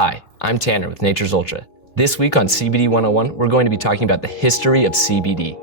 Hi, I'm Tanner with Nature's Ultra. This week on CBD 101, we're going to be talking about the history of CBD.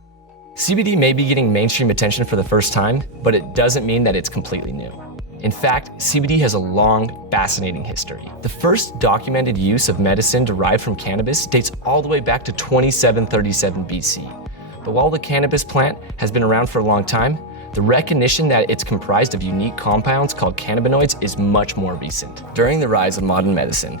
CBD may be getting mainstream attention for the first time, but it doesn't mean that it's completely new. In fact, CBD has a long, fascinating history. The first documented use of medicine derived from cannabis dates all the way back to 2737 BC. But while the cannabis plant has been around for a long time, the recognition that it's comprised of unique compounds called cannabinoids is much more recent. During the rise of modern medicine,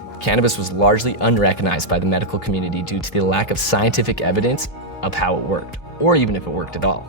cannabis was largely unrecognized by the medical community due to the lack of scientific evidence of how it worked, or even if it worked at all.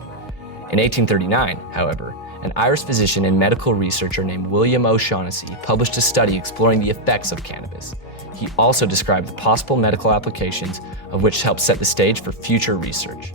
In 1839, however, an Irish physician and medical researcher named William O'Shaughnessy published a study exploring the effects of cannabis. He also described the possible medical applications of which helped set the stage for future research.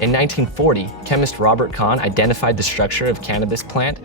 In 1940, chemist Robert Kahn identified the structure of cannabis plant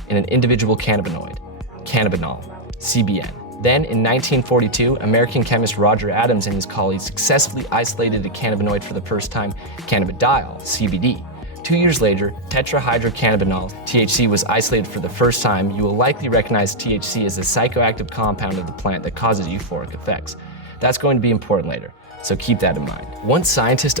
in an individual cannabinoid, cannabinol, CBN. Then in 1942, American chemist Roger Adams and his colleagues successfully isolated a cannabinoid for the first time, cannabidiol, CBD. 2 years later, tetrahydrocannabinol, THC, was isolated for the first time. You will likely recognize THC as a psychoactive compound of the plant that causes euphoric effects. That's going to be important later, so keep that in mind. Once scientists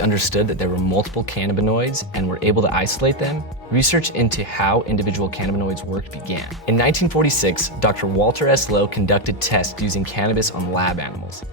understood that there were multiple cannabinoids and were able to isolate them, research into how individual cannabinoids worked began. In 1946, Dr. Walter S. Lowe conducted tests using cannabis on lab animals.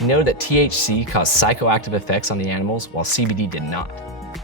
He noted that THC caused psychoactive effects on the animals while CBD did not.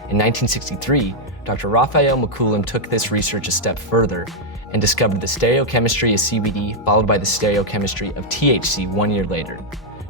In 1963, Dr. Raphael McCoolum took this research a step further and discovered the stereochemistry of CBD followed by the stereochemistry of THC 1 year later.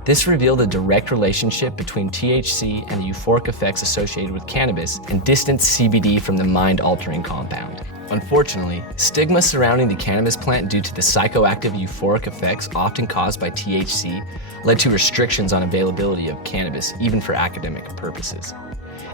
This revealed a direct relationship between THC and the euphoric effects associated with cannabis and distanced CBD from the mind-altering compound. Unfortunately, stigma surrounding the cannabis plant due to the psychoactive euphoric effects often caused by THC led to restrictions on availability of cannabis, even for academic purposes.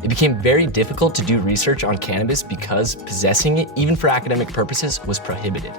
It became very difficult to do research on cannabis because possessing it, even for academic purposes, was prohibited.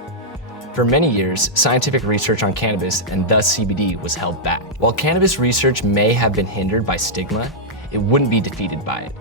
For many years, scientific research on cannabis, and thus CBD, was held back. While cannabis research may have been hindered by stigma, it wouldn't be defeated by it.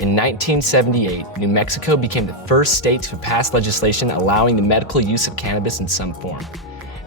In 1978, New Mexico became the first state to pass legislation allowing the medical use of cannabis in some form.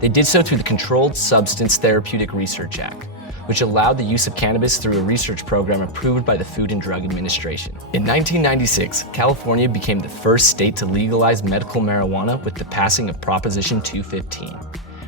They did so through the Controlled Substance Therapeutic Research Act, which allowed the use of cannabis through a research program approved by the Food and Drug Administration. In 1996, California became the first state to legalize medical marijuana with the passing of Proposition 215.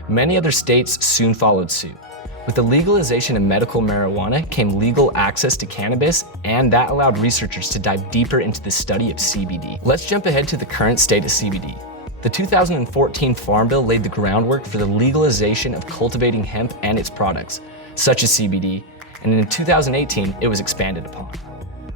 Many other states soon followed suit. With the legalization of medical marijuana came legal access to cannabis, and that allowed researchers to dive deeper into the study of CBD. Let's jump ahead to the current state of CBD. The 2014 Farm Bill laid the groundwork for the legalization of cultivating hemp and its products, such as CBD, and in 2018, it was expanded upon.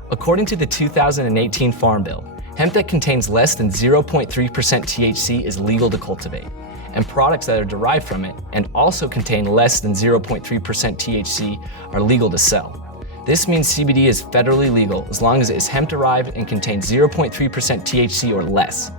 According to the 2018 Farm Bill, hemp that contains less than 0.3% THC is legal to cultivate, and products that are derived from it and also contain less than 0.3% THC are legal to sell. This means CBD is federally legal as long as it is hemp-derived and contains 0.3% THC or less.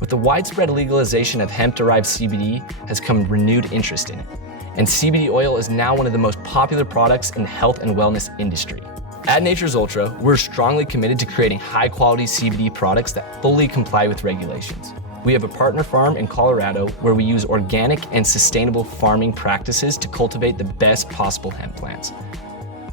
With the widespread legalization of hemp-derived CBD has come renewed interest in it, and CBD oil is now one of the most popular products in the health and wellness industry. At Nature's Ultra, we're strongly committed to creating high-quality CBD products that fully comply with regulations. We have a partner farm in Colorado where we use organic and sustainable farming practices to cultivate the best possible hemp plants.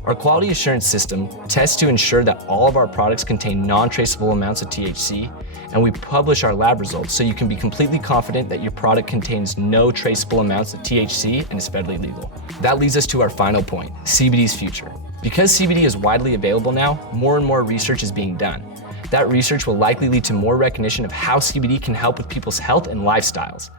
Our quality assurance system tests to ensure that all of our products contain non-traceable amounts of THC, and we publish our lab results so you can be completely confident that your product contains no traceable amounts of THC and is federally legal. That leads us to our final point, CBD's future. Because CBD is widely available now, more and more research is being done. That research will likely lead to more recognition of how CBD can help with people's health and lifestyles.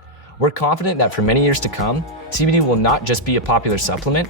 We're confident that for many years to come, CBD will not just be a popular supplement,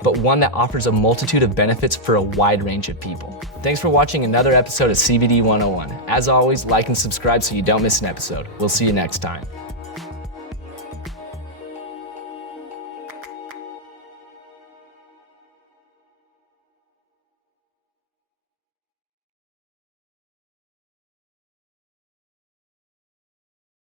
but one that offers a multitude of benefits for a wide range of people. Thanks for watching another episode of CBD 101. As always, like and subscribe so you don't miss an episode. We'll see you next time.